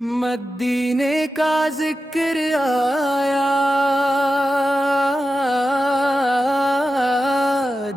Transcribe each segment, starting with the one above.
مدینے کا ذکر آیا،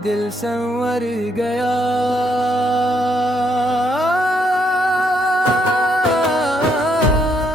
دل سنور گیا۔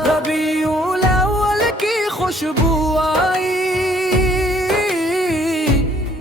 ربیع الاول کی خوشبو آئی،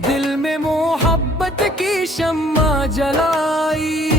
دل میں محبت کی شمع جلائی۔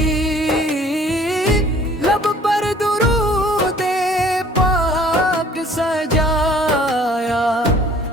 لب پر درود پاک سجایا،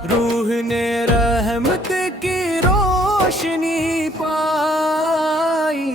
روح نے رحمت کی روشنی پائی۔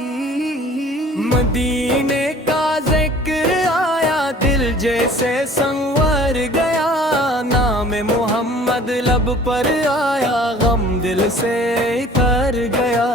مدینے کا ذکر آیا، دل جیسے سنور گیا۔ نام محمد لب پر آیا، غم دل سے اتر گیا۔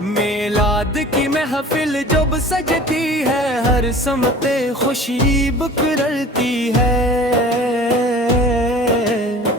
میلاد کی محفل جب سجتی ہے، ہر سمت خوشی بکھرتی ہے۔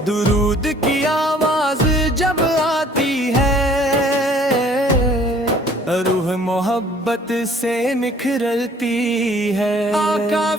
درود کی آواز جب آتی ہے، روح محبت سے نکھرتی ہے۔ آقا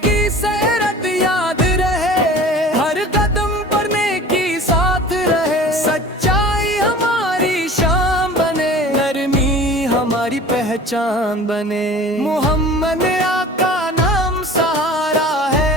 کی سیرت یاد رہے، ہر قدم پر نیکی ساتھ رہے۔ سچائی ہماری شان بنے، نرمی ہماری پہچان بنے۔ محمد آقا نام سہارا ہے،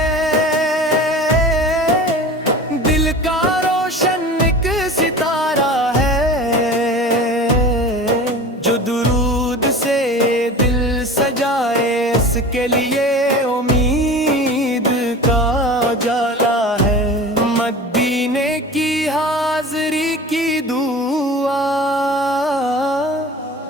دل کا روشن ایک ستارہ ہے۔ جو درود سے دل سجائے، اس کے لیے امید کا جالا ہے۔ مدینے کی حاضری کی دعا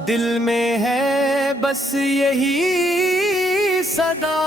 دل میں ہے بس یہی صدا۔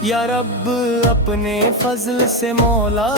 یا رب اپنے فضل سے مولا،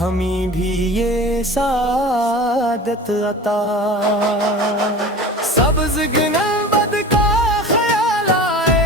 ہمیں بھی یہ سعادت عطا۔ سبز گنبد کا خیال آئے،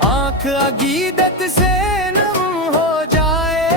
آنکھ عقیدت سے نم ہو جائے۔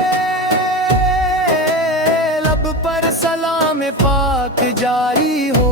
لب پر سلام پاک جاری ہو،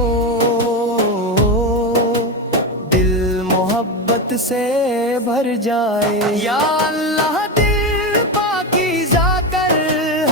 دل محبت سے بھر جائے۔ یا اللہ دل پاکیزہ کر،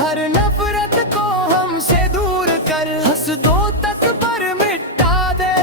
ہر نفرت کو ہم سے دور کر۔ حسدوں تک پر مٹا دے،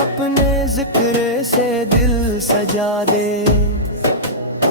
اپنے ذکر سے دل سجا دے۔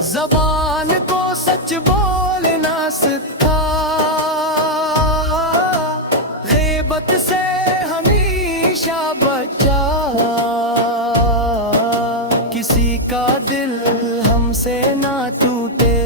زبان کو سچ بولنا سکھا، غیبت سے ہمیشہ بچا۔ کسی کا دل ہم سے نہ ٹوٹے،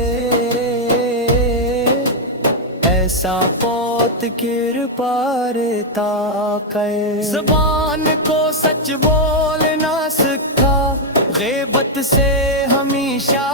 ایسا پوت کرپا رہتا کہ۔ زبان کو سچ بولنا سکھا، غیبت سے ہمیشہ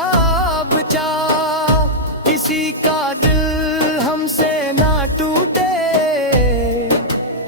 بچا۔ کسی کا دل ہم سے نہ ٹوٹے،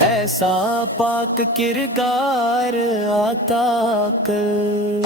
ایسا پاک کردگار عطا کر۔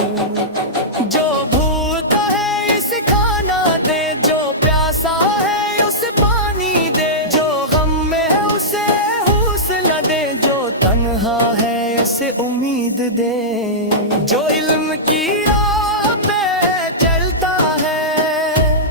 جو بھوکا ہے اسے کھانا دے، جو پیاسا ہے اسے پانی دے۔ جو غم میں ہے اسے حوصلہ دے، جو تنہا ہے اسے امید دے۔ جو علم کی راہ پہ چلتا ہے،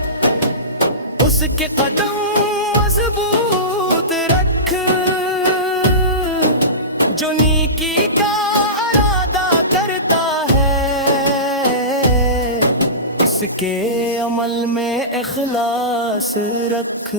اس کے قدم مضبوط رکھ۔ جو نیکی کا ارادہ کرتا ہے، اس کے عمل میں اخلاص رکھ۔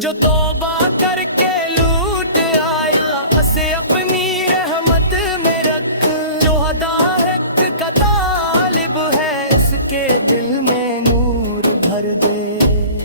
جو توبہ کر کے لوٹ آیا، اسے اپنی رحمت میں رکھ۔ جو ہدایت کا طالب ہے، اس کے دل میں نور بھر دے۔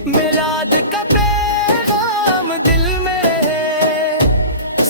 میلاد کا پیغام دل میں رہے،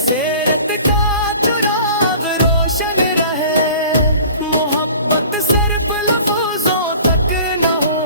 سیرت کا چراغ روشن رہے۔ محبت صرف لفظوں تک نہ ہو،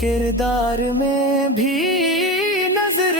کردار میں بھی نظر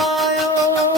آئو۔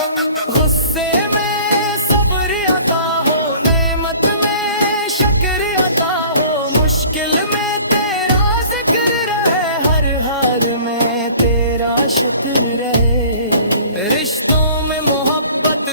غصے میں صبر عطا ہو، نعمت میں شکر عطا ہو۔ مشکل میں تیرا ذکر رہے، ہر حال میں تیرا شکر رہے۔ رشتوں میں محبت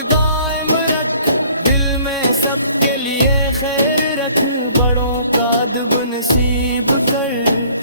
سب کے لیے خیر رکھ، بڑوں کا ادب نصیب کر،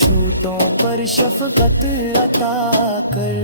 چھوٹوں پر شفقت عطا کر،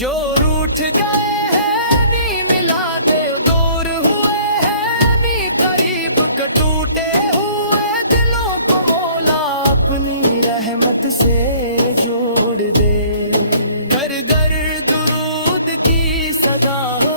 جو روٹھ گئے ہیں نہیں ملا دے، دور ہوئے ہیں نہیں قریب کا، ٹوٹے ہوئے دلوں کو مولا اپنی رحمت سے جوڑ دے، گھر گھر درود کی صدا ہو،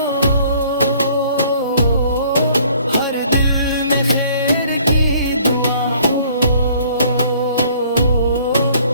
ہر دل میں خیر کی دعا ہو،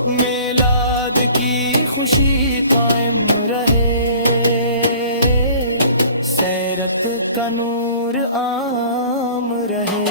میلاد کی خوشی قائم رہے، سیرت کا نور عام رہے،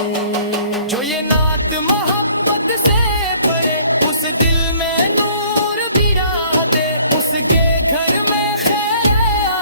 جو یہ نعت محبت سے پڑھے اس دل میں نور برا دے، اس کے گھر میں خیر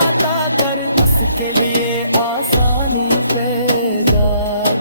عطا کر، اس کے لیے آسانی پیدا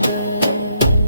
کر،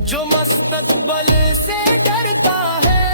جو مستقبل سے ڈرتا ہے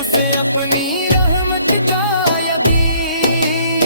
اسے اپنی رحمت کا یقین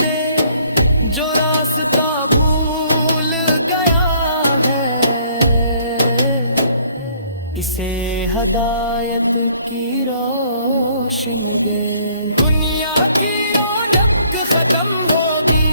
دے، جو راستہ بھول گیا ہے اسے ہدایت کی روشن دے، دنیا کی رونق ختم ہوگی،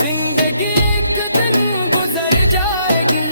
زندگی ایک دن گزر جائے گی،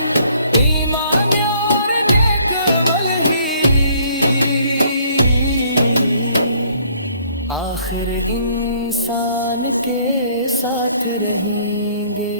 ایمان اور نیک عمل ہی آخر انسان کے ساتھ رہیں گے،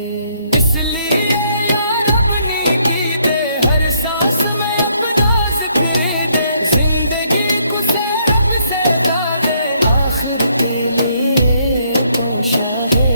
اس لیے یا رب نیکی دے، ہر سانس میں اپنا ذکر دے، زندگی کو سے رب سے دا دے، آخر کے لیے تو شاہے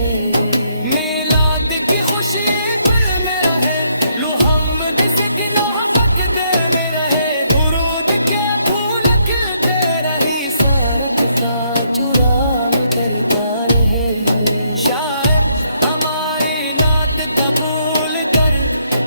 میلاد کی خوشی دل میں رہے، لو حمد سکینہ پاک دل میں رہے، درود کے پھول کھلتے رہی، سارت کا چرام کرتا رہے، شاید ہماری نعت قبول کر،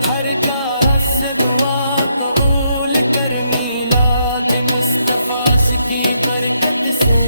ہر کار سے دعا قبول کر، میلاد مصطفیٰ کی برکت سے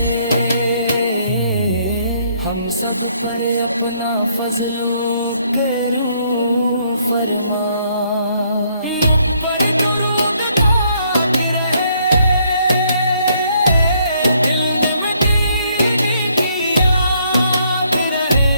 ہم سب پر اپنا فضل و کرم فرما، مجھ پر درود پاک رہے، علم دین کی یاد رہے،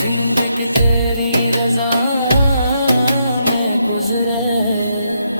زندگی تیری رضا میں گزرے،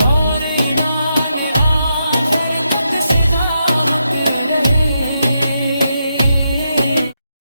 اور ایمان آخر تک سلامت رہے،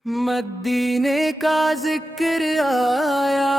مدینے کا ذکر آیا،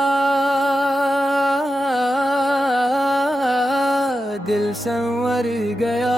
دل سنور گیا،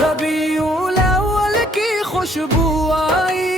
ربیع الاول کی خوشبو آئی،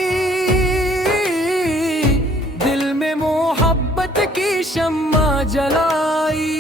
دل میں محبت کی شمع جلائی،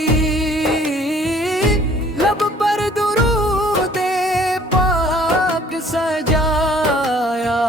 لب پر درود پاک سجایا،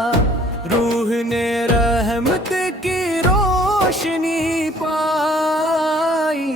روح نے رحمت کی روشنی پائی،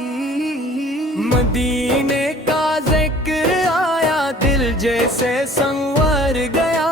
مدینے کا ذکر آیا، دل جیسے سنور گیا،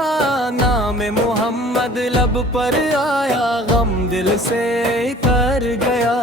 نام محمد لب پر آیا، غم دل سے اتر گیا،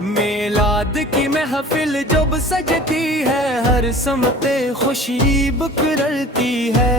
میلاد کی محفل جب سجتی ہے، ہر سمت خوشی بکھرتی ہے،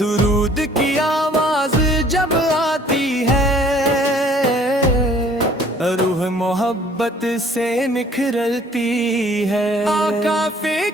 درود کی آواز جب آتی ہے، روح محبت سے نکھرتی ہے، آقا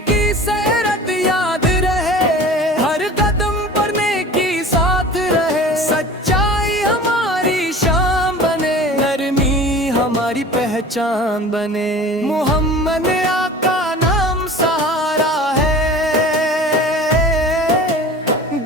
کی سیرت یاد رہے، ہر قدم پر نیکی ساتھ رہے، سچائی ہماری شان بنے، نرمی ہماری پہچان بنے، محمد آقا نام سہارا ہے،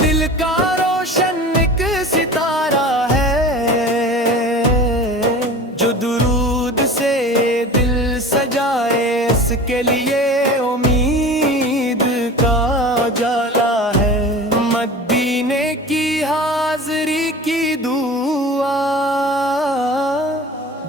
دل کا روشن ایک ستارہ ہے، جو درود سے دل سجائے، اس کے لیے امید کا جالا ہے، مدینے کی حاضری کی دعا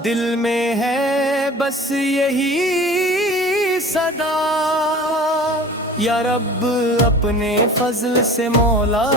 دل میں ہے بس یہی صدا، یا رب اپنے فضل سے مولا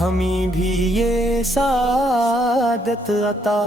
ہمیں بھی یہ سعادت عطا۔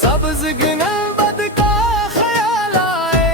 سبز گنبد کا خیال آئے،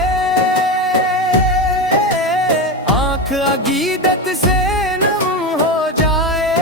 آنکھ عقیدت سے نم ہو جائے،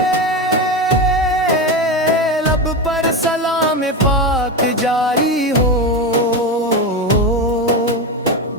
لب پر سلام پاک جاری ہو،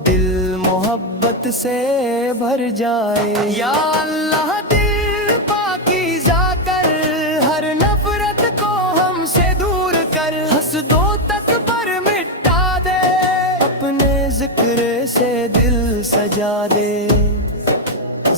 دل محبت سے بھر جائے۔ یا اللہ دل پاکیزہ کر، ہر نفرت کو ہم سے دور کر، حسدوں تک پر مٹا دے، اپنے ذکر سے دل سجا دے۔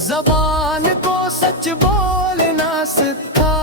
زبان کو سچ بولنا سکھا،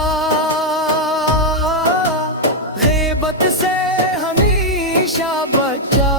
غیبت سے ہمیشہ بچا،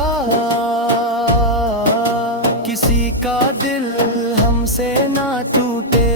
کسی کا دل ہم سے نہ ٹوٹے،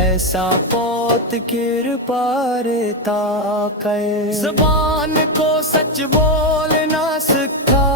ایسا پوت کرپا رہتا کر۔ زبان کو سچ بولنا سکھا،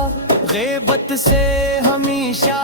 غیبت سے ہمیشہ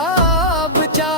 بچا،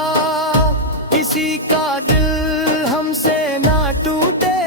کسی کا دل ہم سے نہ ٹوٹے،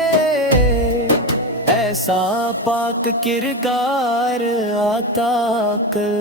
ایسا پاک کردار عطا کر۔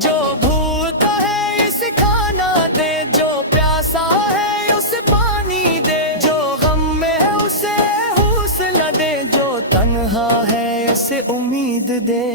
جو بھوکا ہے اسے کھانا دے، جو پیاسا ہے اسے پانی دے، جو غم میں ہے اسے حوصلہ دے، جو تنہا ہے اسے امید دے،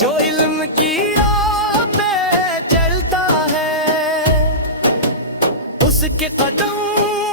جو علم کی راہ پہ چلتا ہے اس کے قدم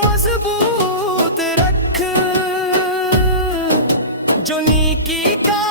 مضبوط رکھ، جو نیکی کا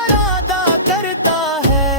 ارادہ کرتا ہے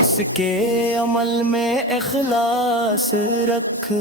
اس کے عمل میں اخلاص رکھ،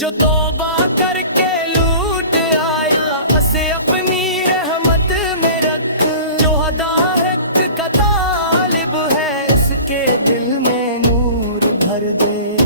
جو توبہ کر کے لوٹ آیا اسے اپنی رحمت میں رکھ، جو ہدایت کا طالب ہے اس کے دل میں نور بھر دے،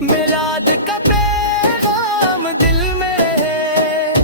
میلاد کا پیغام دل میں رہے،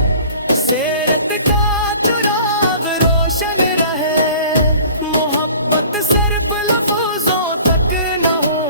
سیرت کا چراغ روشن رہے، محبت صرف لفظوں تک نہ ہو،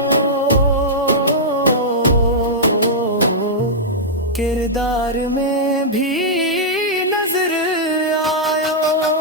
کردار میں بھی نظر آئو،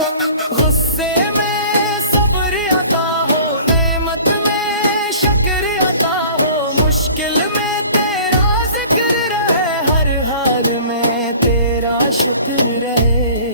غصے میں صبر عطا ہو، نعمت میں شکر عطا ہو، مشکل میں تیرا ذکر رہے، ہر حال میں تیرا شکر رہے،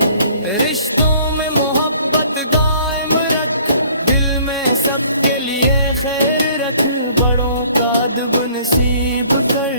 رشتوں میں محبت قائم رکھ، دل میں سب کے لیے خیر رکھ، بڑوں کا ادب نصیب کر،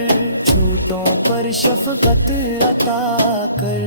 چھوٹوں پر شفقت عطا کر،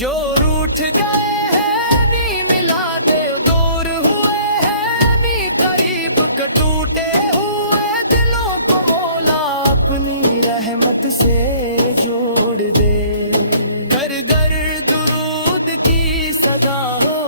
جو روٹھ گئے ہیں نہیں ملا دے، دور ہوئے ہیں نہیں قریب کا، ٹوٹے ہوئے دلوں کو مولا اپنی رحمت سے جوڑ دے، گھر گھر درود کی صدا ہو،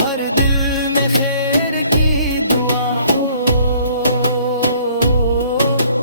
ہر دل میں خیر کی دعا ہو،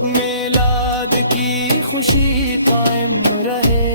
میلاد کی خوشی قائم رہے،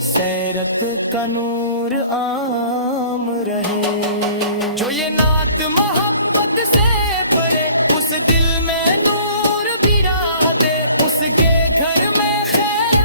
سیرت کا نور عام رہے، جو یہ نعت محبت سے پڑھے اس دل میں نور برا دے، اس کے گھر میں خیر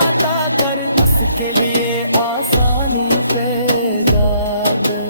عطا کر، اس کے لیے آسانی پیدا کر،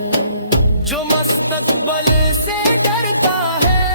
جو مستقبل سے ڈرتا ہے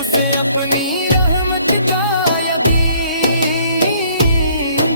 اسے اپنی رحمت کا یقین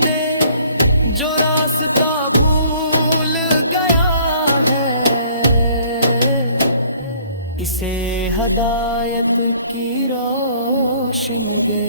دے، جو راستہ بھول گیا ہے اسے ہدایت کی روشن دے،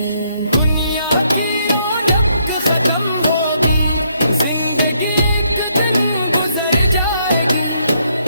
دنیا کی رونق ختم ہوگی، زندگی ایک دن گزر جائے گی،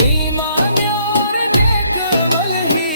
ایمان اور نیک عمل ہی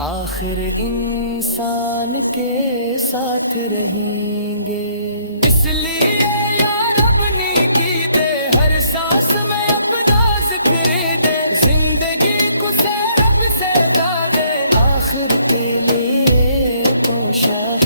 آخر انسان کے ساتھ رہیں گے، اس لیے یا رب نیکی دے، ہر سانس میں اپنا ذکر دے، زندگی کو رب سے دا دے، آخر کے لیے تو شاہ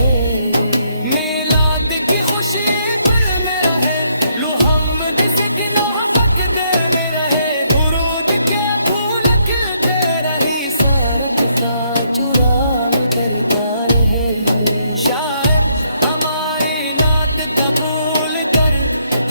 شاعر ہماری نعت قبول کر،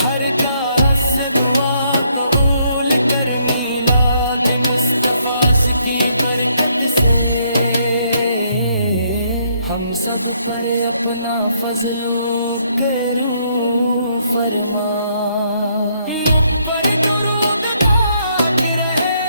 ہر کارج سے دعا قبول کر، میلاد مصطفیٰ کی برکت سے ہم سب پر اپنا فضل کرو فرما، اوپر درود پاک رہے،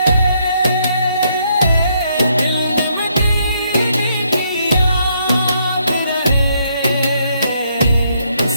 دل میں مدینے کی یاد رہے،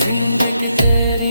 زندگی تیری